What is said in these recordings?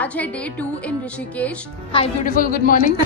आज है day 2 in Rishikesh. Hi beautiful, good morning.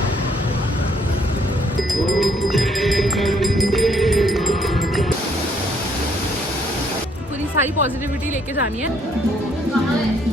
पूरी सारी पॉजिटिविटी लेके जानी है।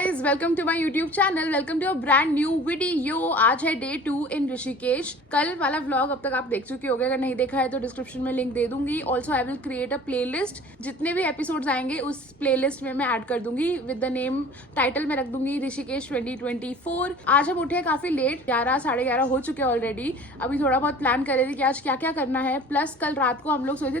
Welcome to my YouTube channel, welcome to a brand new video. आज है डे 2 इन ऋषिकेश। कल वाला व्लॉग अब तक आप देख चुके होंगे, अगर नहीं देखा है तो डिस्क्रिप्शन में लिंक दे दूंगी। Also I will create a playlist, जितने भी एपिसोड्स आएंगे उस प्लेलिस्ट में मैं ऐड कर दूंगी विद द नेम, टाइटल में रख दूंगी ऋषिकेश 2024। आज हम उठे काफी लेट, 11 साढ़े 11 हो चुके ऑलरेडी। अभी थोड़ा बहुत प्लान कर रहे थे कि आज क्या क्या करना है। प्लस कल रात को हम लोग सोए थे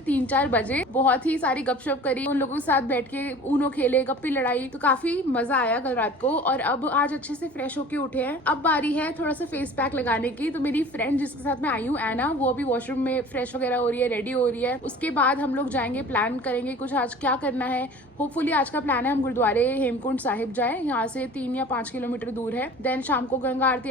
3-4 बजे, बहुत ही सारी गपशप करी, उन लोगों के साथ बैठ के ऊनो खेले, गप्पी लड़ाई, तो काफी मजा आया कल रात को। और अब आज अच्छे से फ्रेश होके उठे हैं। अब बारी है थोड़ा सा फेस पैक लगाने की। तो मेरी फ्रेंड जिसके साथ मैं आई हूँ एना, वो अभी वॉशरूम में फ्रेश वगैरह हो रही है, रेडी हो रही है। उसके बाद हम लोग जाएंगे, प्लान करेंगे कुछ आज क्या करना है। होपफुली आज का प्लान है हम गुरुद्वारे हेमकुंड साहिब जाए, यहाँ से 3 या 5 किलोमीटर दूर है। देन शाम को गंगा आरती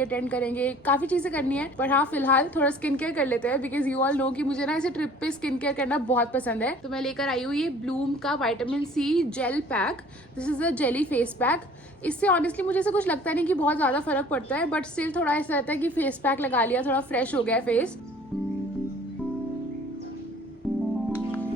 अटेंड करेंगे, काफी चीजें करनी है। पर हाँ, फिलहाल थोड़ा स्किन केयर कर लेते हैं, बिकॉज यू ऑल नो कि मुझे ना ऐसे ट्रिप पे स्किन केयर करना बहुत पसंद है। तो मैं लेकर आई हूँ ये ब्लूम का vitamin C gel pack. This is a jelly face pack. इससे ऑनेस्टली मुझे ऐसा कुछ लगता नहीं कि बहुत ज्यादा फर्क पड़ता है, बट स्टिल थोड़ा ऐसा रहता है कि फेस पैक लगा लिया, थोड़ा फ्रेश हो गया फेस।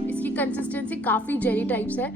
इसकी कंसिस्टेंसी काफी जेली टाइप्स है।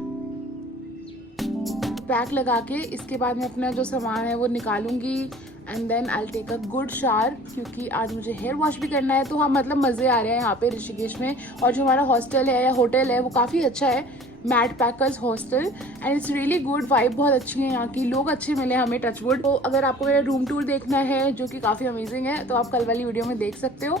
पैक लगा के इसके बाद मैं अपना जो सामान है वो निकालूंगी and then I take a good shower, क्योंकि आज मुझे हेयर वॉश भी करना है। तो हाँ, मतलब मजे आ रहे हैं यहाँ पे ऋषिकेश में। और जो हमारा हॉस्टल है या होटल है वो काफी अच्छा है, Madpackers hostel, and it's really good. Vibe बहुत अच्छी है यहाँ की, लोग अच्छे मिले हमें, टचवुड। तो अगर आपको मेरा रूम टूर देखना है जो कि काफी अमेजिंग है, तो आप कल वाली वीडियो में देख सकते हो।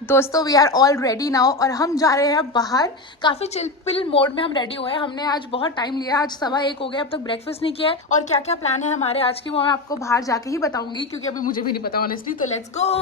दोस्तों we are all ready now और हम जा रहे हैं बाहर। काफी चिल मोड में हम रेडी हुए हैं। हमने आज बहुत टाइम लिया, आज 1:15 हो गया, अब तक ब्रेकफास्ट नहीं किया है। और क्या क्या प्लान है हमारे आज की वो मैं आपको बाहर जाके ही बताऊंगी, क्योंकि अभी मुझे भी नहीं पता ऑनेस्टली। तो let's go.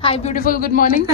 Hi beautiful, good morning.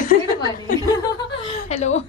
Hello.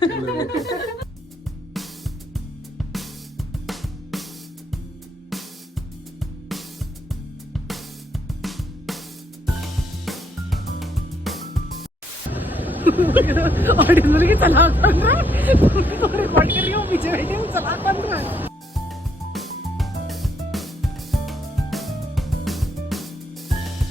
Audience बोलेगी चला बन रहा है, रिकॉर्ड कर रही हूँ, पीछे बैठी हूँ, चला बन रहा है।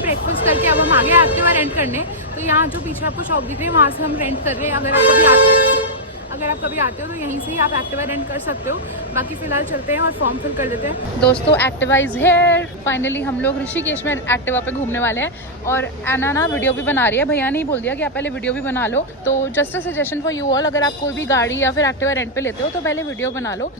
ब्रेकफास्ट करके अब हम आ गए एक्टिवा रेंट करने। तो यहाँ जो पीछे आपको शॉप दिख रही है वहाँ से हम रेंट कर रहे हैं। अगर आप कभी आते हो तो यहीं से ही आप एक्टिवा रेंट कर सकते हो। बाकी फिलहाल चलते हैं और फॉर्म फिल कर देते हैं। दोस्तों एक्टिवा इज हियर। फाइनली हम लोग ऋषिकेश में एक्टिवा पे घूमने वाले हैं। और एना ना वीडियो भी बना रही है, भैया ने ही बोल दिया कि आप पहले वीडियो भी बना लो। तो just a suggestion for you all, अगर आप कोई भी गाड़ी या फिर एक्टिवा रेंट पे लेते हो तो पहले वीडियो बना लो,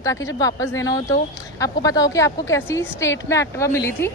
ताकि जब वापस देना हो तो आपको पता हो कि आपको कैसी स्टेट में एक्टिवा मिली थी।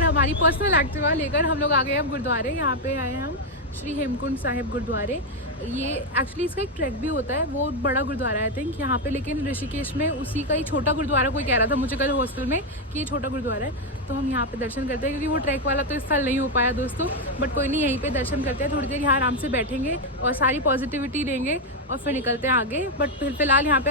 हमारी पर्सनल एक्टिवा लेकर हम लोग आ गए अब गुरुद्वारे। यहाँ पे आए हैं हम श्री हेमकुंड साहिब गुरुद्वारे। ये एक्चुअली इसका एक ट्रैक भी होता है, वो बड़ा गुरुद्वारा है आई थिंक यहाँ पे, लेकिन ऋषिकेश में उसी का ही छोटा गुरुद्वारा कोई कह रहा था मुझे कल हॉस्टल में कि ये छोटा गुरुद्वारा है। तो हम यहाँ पे दर्शन करते हैं, क्योंकि वो ट्रैक वाला तो इस साल नहीं हो पाया दोस्तों, बट कोई नहीं, यहीं पे दर्शन करते हैं। थोड़ी देर यहाँ आराम से बैठेंगे और सारी पॉजिटिविटी लेंगे और फिर निकलते हैं आगे। बट फिलहाल यहाँ पे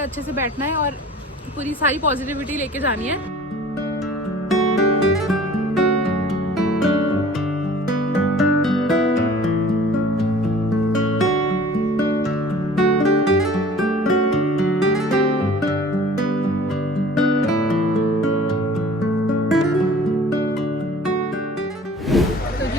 अच्छे से बैठना है और पूरी सारी पॉजिटिविटी लेके जानी है।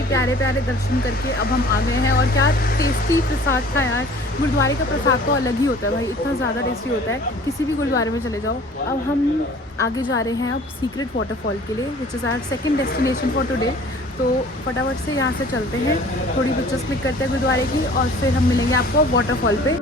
प्यारे प्यारे दर्शन करके अब हम आ गए हैं। और क्या टेस्टी प्रसाद था यार, गुरुद्वारे का प्रसाद तो अलग ही होता है भाई, इतना ज़्यादा टेस्टी होता है, किसी भी गुरुद्वारे में चले जाओ। अब हम आगे जा रहे हैं अब सीक्रेट वाटरफॉल के लिए, which is our second destination for today. तो फटाफट से यहाँ से चलते हैं, थोड़ी पिक्चर्स क्लिक करते हैं गुरुद्वारे की और फिर हम मिलेंगे आपको वाटरफॉल पे।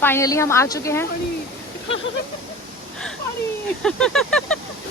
फाइनली हम आ चुके हैं।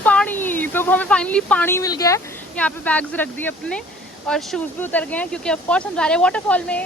पानी तो हमें फाइनली पानी मिल गया है। यहाँ पे बैग्स रख दिए अपने और शूज भी उतर गए हैं क्योंकि ऑफ कोर्स हम जा रहे हैं वाटरफॉल में।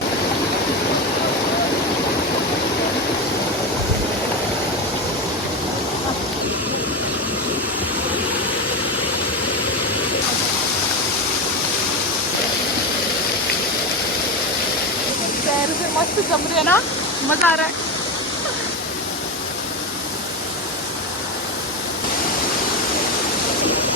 पैर से मस्त जम रहे हैं ना, मजा आ रहा है।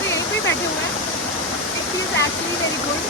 यहीं पे बैठे हुए हैं। It is actually very good.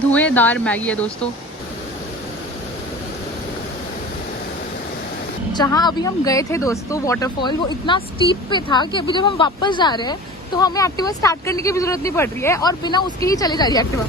Dhuandhar Maggi है दोस्तों। जहाँ अभी हम गए थे दोस्तों वाटरफॉल, वो इतना स्टीप पे था कि अभी जब हम वापस जा रहे हैं तो हमें एक्टिवा स्टार्ट करने की भी जरूरत नहीं पड़ रही है और बिना उसके ही चले जा रही है एक्टिवा।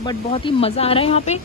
बट बहुत ही मजा आ रहा है यहाँ पे।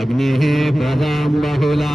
अग्नि प्रजाम बहुला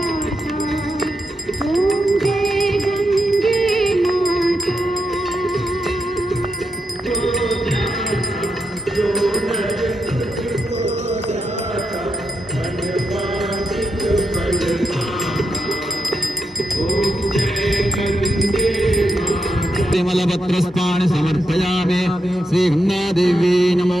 मलपत्रस्तानि समर्पयामि। श्री गंगा देवी नमो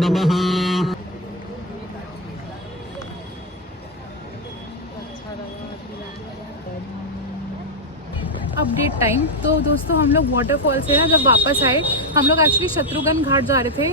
नमः। Update time. तो दोस्तों हम लोग वाटरफॉल से ना जब वापस आए, हम लोग एक्चुअली शत्रुघ्न घाट जा रहे थे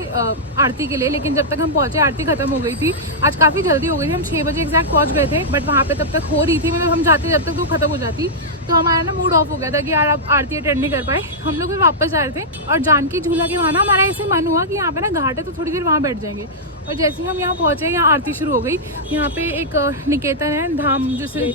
आरती के लिए, लेकिन जब तक हम पहुंचे आरती खत्म हो गई थी। आज काफ़ी जल्दी हो गई थी, हम 6 बजे एग्जैक्ट पहुंच गए थे, बट वहाँ पे तब तक हो रही थी, मतलब हम जाते जब तक तो खत्म हो जाती। तो हमारा ना मूड ऑफ हो गया था कि यार अब आरती अटेंड नहीं कर पाए। हम लोग फिर वापस जा रहे थे और जानकी झूला के वहाँ ना हमारा ऐसे मन हुआ कि यहाँ पे ना घाट है तो थोड़ी देर वहाँ बैठ जाएंगे। और जैसे ही हम यहाँ पहुँचे, यहाँ आरती शुरू हो गई। यहाँ पे एक निकेतन है धाम, जिसे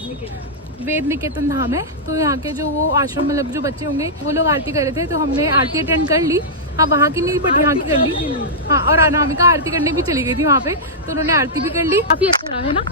वेद निकेतन धाम है। तो यहाँ के जो वो आश्रम मतलब जो बच्चे होंगे वो लोग आरती कर रहे थे, तो हमने आरती अटेंड कर ली। हाँ, वहाँ की नहीं बट यहाँ की कर ली। हाँ, और अनामिका आरती करने भी चली गई थी वहाँ पे, तो उन्होंने आरती भी कर ली। काफी अच्छा रहा है ना,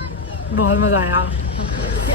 बहुत मजा आया।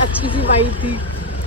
अच्छी सी वाइब थी।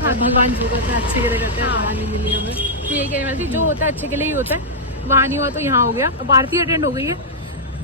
हाँ, भगवान जो करते हैं अच्छे के लिए करते हैं। वहाँ नहीं मिली हमें। ये कहने वाली थी, जो होता है अच्छे के लिए ही होता है। वहाँ नहीं हुआ तो यहाँ हो गया। अब आरती अटेंड हो गई है।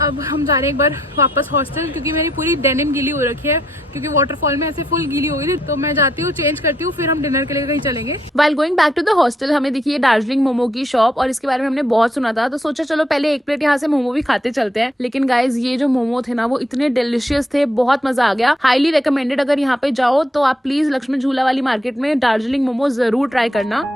अब हम जा रहे हैं एक बार वापस हॉस्टल, क्योंकि मेरी पूरी डेनिम गीली हो रखी है, क्योंकि वाटरफॉल में ऐसे फुल गीली हो गई थी। तो मैं जाती हूँ, चेंज करती हूँ, फिर हम डिनर के लिए कहीं चलेंगे। While going back to the hostel, हमें दिखी है दार्जिलिंग मोमो की शॉप और इसके बारे में हमने बहुत सुना था, तो सोचा चलो पहले एक प्लेट यहाँ से मोमो भी खाते चलते हैं। लेकिन गाइज ये जो मोमो थे ना वो इतने डिलिशियस थे, बहुत मजा आ गया। Highly recommended. अगर यहाँ पे जाओ तो आप प्लीज लक्ष्मण झूला वाली मार्केट में दार्जिलिंग मोमो जरूर ट्राई करना।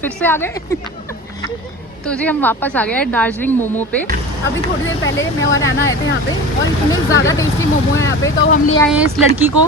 फिर से आ गए। तो जी हम वापस आ गए दार्जिलिंग मोमो पे। अभी थोड़ी देर पहले मैं और आना आए थे यहाँ पे और इतने ज़्यादा टेस्टी मोमो है यहाँ पे, तो हम ले आए हैं इस लड़की को।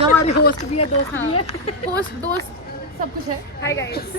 हमारी होस्ट भी है, दोस्त भी है। होस्ट दोस्त सब कुछ है। Hi guys.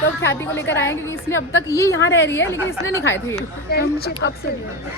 तो ख्याति को लेकर आए हैं क्योंकि इसने अब तक ये यहाँ रह रही है, लेकिन इसने नहीं खाए थे ये। हम अब से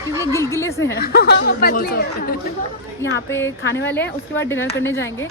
क्योंकि गिलगिले से हैं। यहाँ पे खाने वाले हैं, उसके बाद डिनर करने जाएंगे।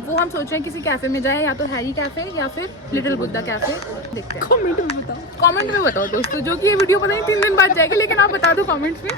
वो हम सोच रहे हैं किसी कैफे में जाए, या तो हैरी कैफे या फिर लिटिल बुद्धा कैफे। देखते हैं। कमेंट में बताओ दोस्तों, जो कि ये वीडियो पता नहीं 3 दिन बाद जाएगी, लेकिन आप बता दो कमेंट्स में।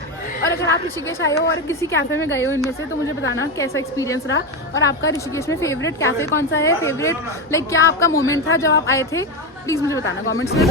और अगर आप ऋषिकेश आए हो और किसी कैफे में गए हो इनमें से, तो मुझे बताना कैसा एक्सपीरियंस रहा और आपका ऋषिकेश में फेवरेट कैफे कौन सा है, फेवरेट लाइक क्या आपका मोमेंट था जब आप आए थे, प्लीज मुझे बताना कमेंट्स में।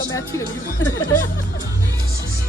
मैं अच्छी लगी।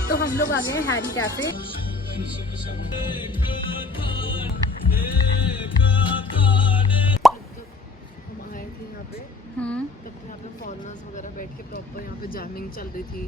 तो हम लोग आ गए हैं हैरी कैफे। हम आए थे यहाँ पे, तब तो यहाँ पे फॉरेनर्स वगैरह बैठ के प्रॉपर यहाँ पे जैमिंग चल रही थी।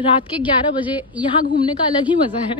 रात के 11 बजे यहाँ घूमने का अलग ही मजा है।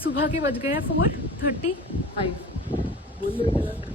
सुबह के बज गए हैं 4:35।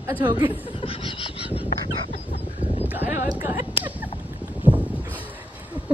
अच्छा ओके।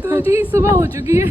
तो जी सुबह हो चुकी है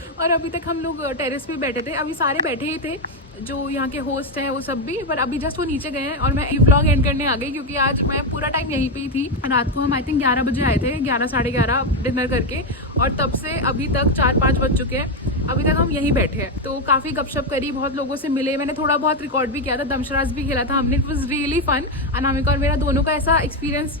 और अभी तक हम लोग टेरेस पे बैठे थे। अभी सारे बैठे ही थे जो यहाँ के होस्ट हैं वो सब भी, पर अभी जस्ट वो नीचे गए हैं और मैं ये व्लॉग एंड करने आ गई क्योंकि आज मैं पूरा टाइम यहीं पे ही थी। रात को हम आई थिंक 11 बजे आए थे, 11 साढ़े 11 डिनर करके, और तब से अभी तक 4-5 बज चुके हैं। अभी तक हम यहीं बैठे हैं, तो काफ़ी गपशप करी, बहुत लोगों से मिले, मैंने थोड़ा बहुत रिकॉर्ड भी किया था, दमशराज भी खेला था हमने। It was really fun. Anamika और मेरा दोनों का ऐसा एक्सपीरियंस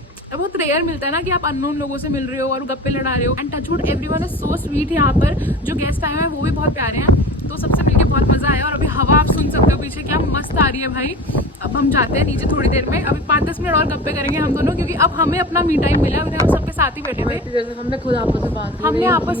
बहुत रेयर मिलता है ना कि आप अननोन लोगों से मिल रहे हो और गप्पे लड़ा रहे हो। And touchwood everyone is so sweet. यहाँ पर जो गेस्ट आए हैं वो भी बहुत प्यारे हैं, तो सबसे मिलके बहुत मजा आया। और अभी हवा आप सुन सकते हो पीछे, क्या मस्त आ रही है भाई। अब हम जाते हैं नीचे थोड़ी देर में, अभी 5-10 मिनट और गप्पे करेंगे हम दोनों, क्योंकि अब हमें अपना मी टाइम मिला। अभी हम सबके साथ ही बैठे थे, हमने खुद आपस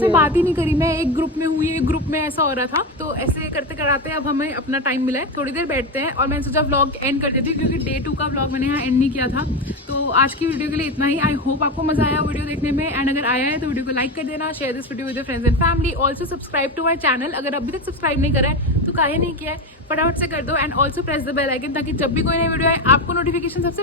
से बात ही नहीं करी। मैं एक ग्रुप में हुई, एक ग्रुप में ऐसा हो रहा था, तो ऐसे करते कराते अब हमें अपना टाइम मिला है, थोड़ी देर बैठते हैं। और मैंने सोचा व्लॉग एंड कर देती क्योंकि डे 2 का व्लॉग मैंने यहाँ एंड नहीं किया था। तो आज की वीडियो के लिए इतना ही। आई होप आपको मजा आया वीडियो देखने में, एंड अगर आया है तो वीडियो को लाइक कर देना, share this video with your friends and family. Also subscribe to my channel, अगर अभी तक सब्सक्राइब नहीं करा है तो काहे नहीं किया है, फटाफट से कर दो। And also press the bell icon, ताकि जब भी कोई नई वीडियो आए आपको नोटिफिकेशन सबसे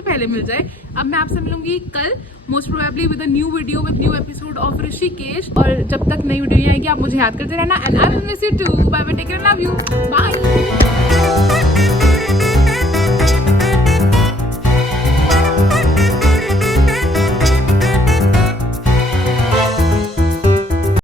पहले मिल जाए। अब मैं आपसे मिलूंगी कल, most probably with a new video with new episode of Rishikesh. और जब तक नई वीडियो नहीं आएगी आप मुझे याद करते रहना। And I will miss you too. Bye bye, take care, love you, bye.